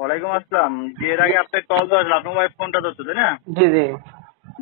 ওয়ালাইকুম আসসালাম। জি, এর আগে আপনাকে কল দেওয়া হয়েছিল, আপনার ওয়াইফ ফোনটা ধরতো, তাই না? জি জি।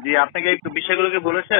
জি, আপনাকে এই বিষয়গুলো কি বলেছে?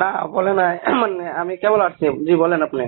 না বলে নাই, মানে আমি কেবল আসছি। জি বলেন আপনি।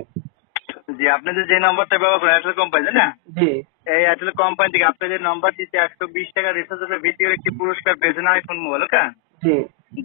জি, আপনি যে নাম্বারটা ব্যবহার করেন এয়ারটেল কোম্পানি, তাই না? জি এই এয়ারটেল কোম্পানি থেকে আপনি যে নাম্বার দিতে 120 টাকা রিচার্জের ভিত্তিতে একটি পুরস্কার পেয়েছেন আইফোন মোবাইল, ওকে? জি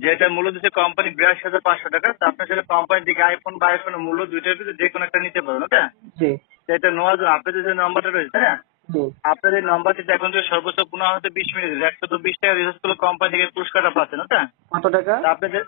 যেটা মূল্য দিচ্ছে কোম্পানি 82,500 টাকা। তো আপনি সেটা কোম্পানি থেকে আইফোন বা আইফোনের মূল্য দুইটার ভিতরে যে কোনো একটা নিতে পারেন, ওকে? জি এটা নেওয়ার জন্য আপনাদের যে নাম্বারটা রয়েছে, তাই না? জি। আপনার এই নাম্বারটিতে এখন যে সর্বোচ্চ 15 হতে 20 মিনিট 120 টাকা রিচার্জ করলে কোম্পানি থেকে পুরস্কারটা পাচ্ছেন, ওকে? কত টাকা? তা আপনাদের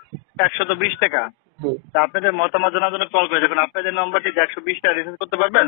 120 টাকা। জি তা আপনাদের মতামত জানার জন্য কল করেছে। এখন আপনাদের নাম্বারটি 120 টাকা রিচার্জ করতে পারবেন?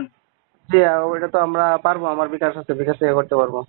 জি, ওইটা তো আমরা পারবো, আমার বিকাশ আছে, বিকাশ থেকে করতে পারবো।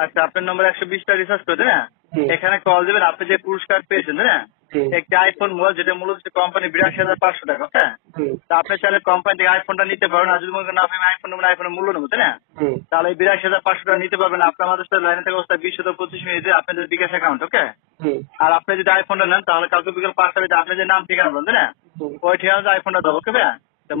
আচ্ছা, আপনার নম্বর 120 টাকা রিচার্জ করে, তাই না? জি এখানে কল দেবেন, আপনি যে পুরস্কার পেয়েছেন, তাই না? জি একটি আইফোন মোবাইল, যেটা মূলত কোম্পানি 82,500 টাকা, হ্যাঁ? জি তা আপনি চাইলে কোম্পানি থেকে আইফোনটা নিতে পারবেন। আর যদি মনে করেন আপনি আইফোন নেবেন, আইফোনের মূল্য নেবো, তাই না? জি তাহলে এই 82,500 টাকা নিতে পারবেন। আপনি আমাদের সাথে লাইনে থাকা অবস্থায় 20 থেকে 25 মিনিটে আপনাদের বিকাশ অ্যাকাউন্ট, ওকে? জি আর আপনি যদি আইফোনটা নেন তাহলে কালকে বিকাল 5টা বাজে আপনি যে নাম ঠিকানা বলেন, তাই না? জি ওই ঠিকানাতে আইফোনটা দেবো, ওকে ভাইয়া? তো জি।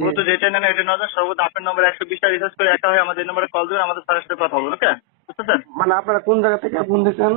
মূলত যেটা নেন এটা নেওয়া যায়। সর্বোচ্চ আপনার নম্বর 120 টাকা রিচার্জ করে একা হয়ে আমাদের নম্বরে কল দেবেন, আমাদের স্যারের সাথে কথা বলবেন, ওকে? বুঝতেছেন? মানে আপনারা কোন জায়গা থেকে ফোন দিচ্ছেন?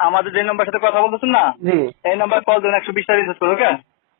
আমাদের যে নম্বরের সাথে কথা বলতেছেন না, জি এই নাম্বার কল দেবেন, 120 টাকা রিচার্জ করে, ওকে?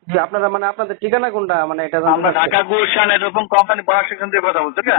জি। আপনারা মানে আপনাদের ঠিকানা কোনটা, মানে এটা জানতে আমরা চাচ্ছি। ঢাকা গুলশান এরকম কোম্পানি বড় সেকশন দিয়ে কথা বলছি, ওকে?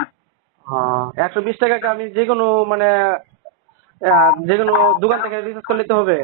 120 টাকাকে আমি যে কোনো মানে যে কোনো দোকান থেকে রিচার্জ করে নিতে হবে?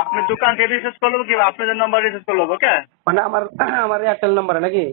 আপনি দোকান থেকে রিচার্জ করলেও কি আপনাদের নাম্বার রিচার্জ করলেও, ওকে? মানে আমার আমার এয়ারটেল নাম্বারে নাকি?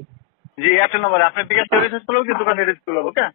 জি, এয়ারটেল নাম্বারে আপনি বিকাশ থেকে রিচার্জ করলেও কি দোকান থেকে রিচার্জ করলেও, ওকে?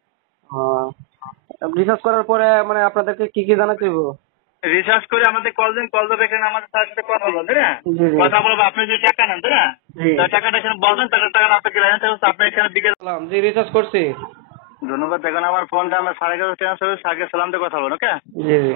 রিচার্জ করার পরে মানে আপনাদেরকে কি কি জানাতে হবে? রিচার্জ করে আমাদের কল দেন, কল দেবে, এখানে আমাদের তার সাথে কথা বলবেন, তাই না? জি জি কথা বলবো, আপনি যে টাকা নেন, তাই না? জি। তার টাকাটা এখানে বলবেন, টাকা আপনাকে লাইন থাকবে, আপনি এখানে বিকেল। সালাম, জি রিচার্জ করছি। ধন্যবাদ। দেখুন আমার ফোনটা আমার সাড়ে 11 ট্রান্সফার হয়েছে, আগে সালাম দিয়ে কথা বলুন, ওকে? জি জি।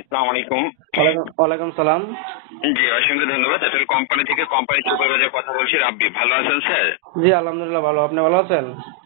আসসালামু আলাইকুম। ওয়ালাইকুম সালাম। জি, অসংখ্য ধন্যবাদ। এয়ারটেল কোম্পানি থেকে কোম্পানি সুপারভাইজার কথা বলছি, রাব্বি। ভালো আছেন স্যার? জি আলহামদুলিল্লাহ ভালো, আপনি ভালো আছেন?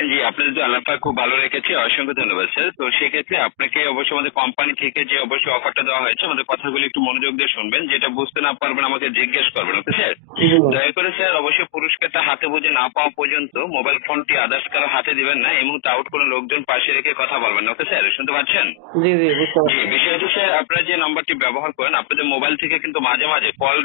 জি, আপনি যদি আল্লাহ পাক খুব ভালো রেখেছে, অসংখ্য ধন্যবাদ স্যার। তো সেক্ষেত্রে আপনাকে অবশ্যই আমাদের কোম্পানি থেকে যে অবশ্যই অফারটা দেওয়া হয়েছে, আমাদের কথাগুলো একটু মনোযোগ দিয়ে শুনবেন। যেটা বুঝতে না পারবেন আমাকে জিজ্ঞেস করবেন, ওকে স্যার? জি দয়া করে স্যার অবশ্যই পুরস্কারটা হাতে বুঝে না পাওয়া পর্যন্ত মোবাইল ফোনটি আদার্স কারো হাতে দিবেন না। এই মুহূর্তে আউট কোনো লোকজন পাশে রেখে কথা বলবেন না, ওকে স্যার? শুনতে পাচ্ছেন? জি জি বুঝতে জি, পারছি। বিষয় হচ্ছে স্যার, আপনারা যে নাম্বারটি ব্যবহার করেন আপনাদের মোবাইল থেকে কিন্তু মাঝে মাঝে কল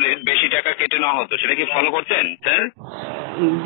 বেশি টাকা কেটে নেওয়া হতো, সেটা কি ফলো করতেন স্যার?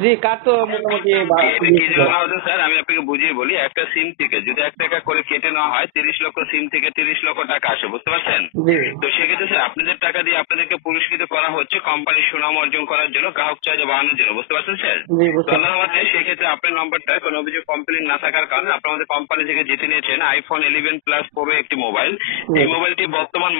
জি কার তো মোটামুটি এটা কি জন্য হতো স্যার, আমি আপনাকে বুঝিয়ে বলি। একটা সিম থেকে যদি 1 টাকা করে কেটে নেওয়া হয়, 30 লক্ষ সিম থেকে 30 লক্ষ টাকা আসে, বুঝতে পারছেন? জি তো সেক্ষেত্রে স্যার আপনাদের টাকা দিয়ে আপনাদেরকে পুরস্কৃত করা হচ্ছে কোম্পানির সুনাম অর্জন করার জন্য, গ্রাহক চাহিদা বাড়ানোর জন্য, বুঝতে পারছেন স্যার? জি বুঝতে পারছি। ধন্যবাদ। সেক্ষেত্রে আপনার নম্বরটা কোনো অভিযোগ কমপ্লেন না থাকার কারণে আপনি আমাদের কোম্পানি থেকে জিতে নিয়েছেন আইফোন 11 প্লাস প্রো একটি মোবাইল। এই মোবাইলটি বর্তমান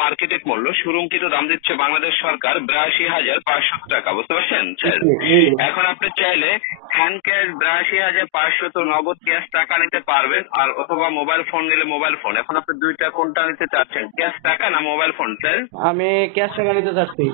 মার্কেটের মূল্য শুরুমকৃত দাম দিচ্ছে বাংলাদেশ সরকার 82,500 টাকা, বুঝতে পারছেন স্যার? জি এখন আপনি চাইলে হ্যান্ড ক্যাশ 82,500 তো নগদ ক্যাশ টাকা নিতে পারবেন, আর অথবা মোবাইল ফোন নিলে মোবাইল ফোন। এখন আপনি দুইটা কোনটা নিতে চাচ্ছেন, ক্যাশ টাকা না মোবাইল ফোন স্যার? আমি ক্যাশ টাকা নিতে চাচ্ছি।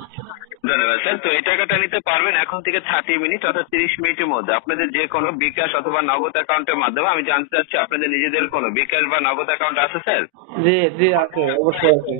ধন্যবাদ স্যার। তো এই টাকাটা নিতে পারবেন এখন থেকে 30 মিনিট অর্থাৎ 30 মিনিটের মধ্যে আপনাদের যে কোনো বিকাশ অথবা নগদ অ্যাকাউন্টের মাধ্যমে। আমি জানতে চাচ্ছি আপনাদের নিজেদের কোনো বিকাশ বা নগদ অ্যাকাউন্ট আছে স্যার? জি জি আছে, অবশ্যই আছে।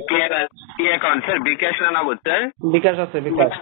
কি অ্যাকাউন্ট স্যার, বিকাশ না নগদ স্যার? বিকাশ আছে, বিকাশ।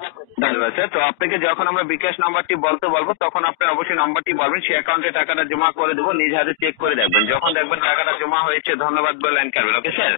ধন্যবাদ স্যার। তো আপনাকে যখন আমরা বিকাশ নাম্বারটি বলতে বলবো তখন আপনি অবশ্যই নাম্বারটি বলবেন, সেই অ্যাকাউন্টে টাকাটা জমা করে দেবো, নিজ হাতে চেক করে দেখবেন। যখন দেখবেন টাকাটা জমা হয়েছে ধন্যবাদ বলে লাইন কাটবেন, ওকে স্যার?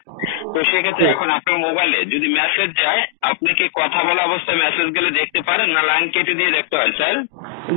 তো সেক্ষেত্রে এখন আপনার মোবাইলে যদি মেসেজ যায়, আপনি কি কথা বলা অবস্থায় মেসেজ গেলে দেখতে পারেন না লাইন কেটে দিয়ে দেখতে হয় স্যার?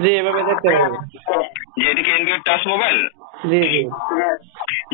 জি এভাবে দেখতে হবে। যে এদিকে অ্যান্ড্রয়েড টাচ মোবাইল। জি জি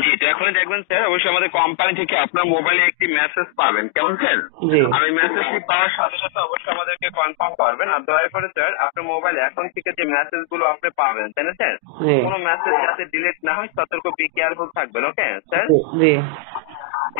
জি, তো এখন দেখবেন স্যার অবশ্যই আমাদের কোম্পানি থেকে আপনার মোবাইলে একটি মেসেজ পাবেন, কেমন স্যার? জি আর ওই মেসেজটি পাওয়ার সাথে সাথে অবশ্যই আমাদেরকে কনফার্ম করবেন। আর দয়া করে স্যার আপনার মোবাইল এখন থেকে যে মেসেজ গুলো আপনি পাবেন, তাই না স্যার? জি কোনো মেসেজ যাতে ডিলিট না হয় সতর্ক বি কেয়ারফুল থাকবেন, ওকে স্যার? জি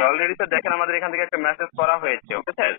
অলরেডি স্যার দেখেন আমাদের এখান থেকে একটা মেসেজ করা হয়েছে, ওকে স্যার?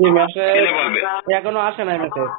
জি। মেসেজ ছেলে বলবে। এখনো আসে নাই মেসেজ।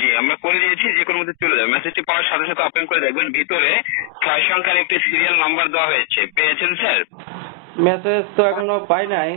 জি, আমরা করে দিয়েছি, যে কোনো মধ্যে চলে যাবে। মেসেজটি পাওয়ার সাথে সাথে ওপেন করে দেখবেন ভিতরে 6 সংখ্যার একটি সিরিয়াল নাম্বার দেওয়া হয়েছে, পেয়েছেন স্যার? মেসেজ তো এখনো পাই নাই।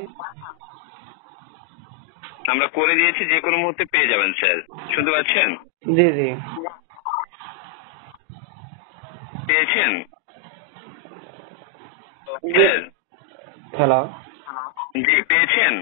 আমরা করে দিয়েছি, যে কোনো মুহূর্তে পেয়ে যাবেন স্যার, শুনতে পাচ্ছেন? জি জি পেয়েছেন জি। স্যার? হ্যালো। জি, পেয়েছেন?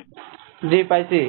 জি পাইছি।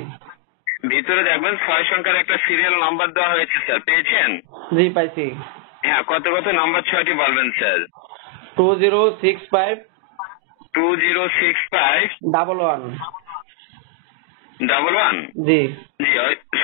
ভিতরে দেখবেন 6 সংখ্যার একটা সিরিয়াল নাম্বার দেওয়া হয়েছে স্যার, পেয়েছেন? জি পাইছি। হ্যাঁ, কত কত নাম্বার 6টি বলবেন স্যার? 2065 2065 11 11 জি জি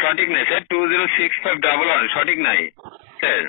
সঠিক নাই স্যার 206511 সঠিক নাই স্যার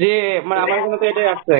জি মানে আমার এখানে তো এটাই আসছে।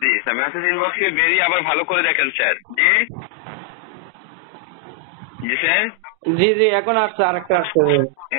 জি স্যার মেসেজ ইনবক্সে বেরিয়ে আবার ভালো করে দেখেন স্যার। জি জি স্যার জি জি এখন আসছে, আরেকটা আসছে।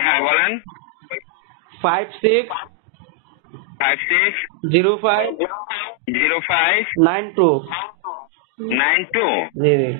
হ্যাঁ বলেন 56 56 05 05 92 92 জি জি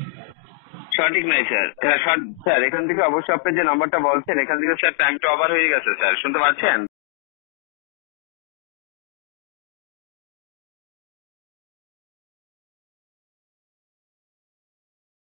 সঠিক নাই স্যার। হ্যাঁ স্যার এখান থেকে অবশ্যই আপনি যে নাম্বারটা বলছেন এখান থেকে স্যার টাইমটা ওভার হয়ে গেছে স্যার, শুনতে পাচ্ছেন?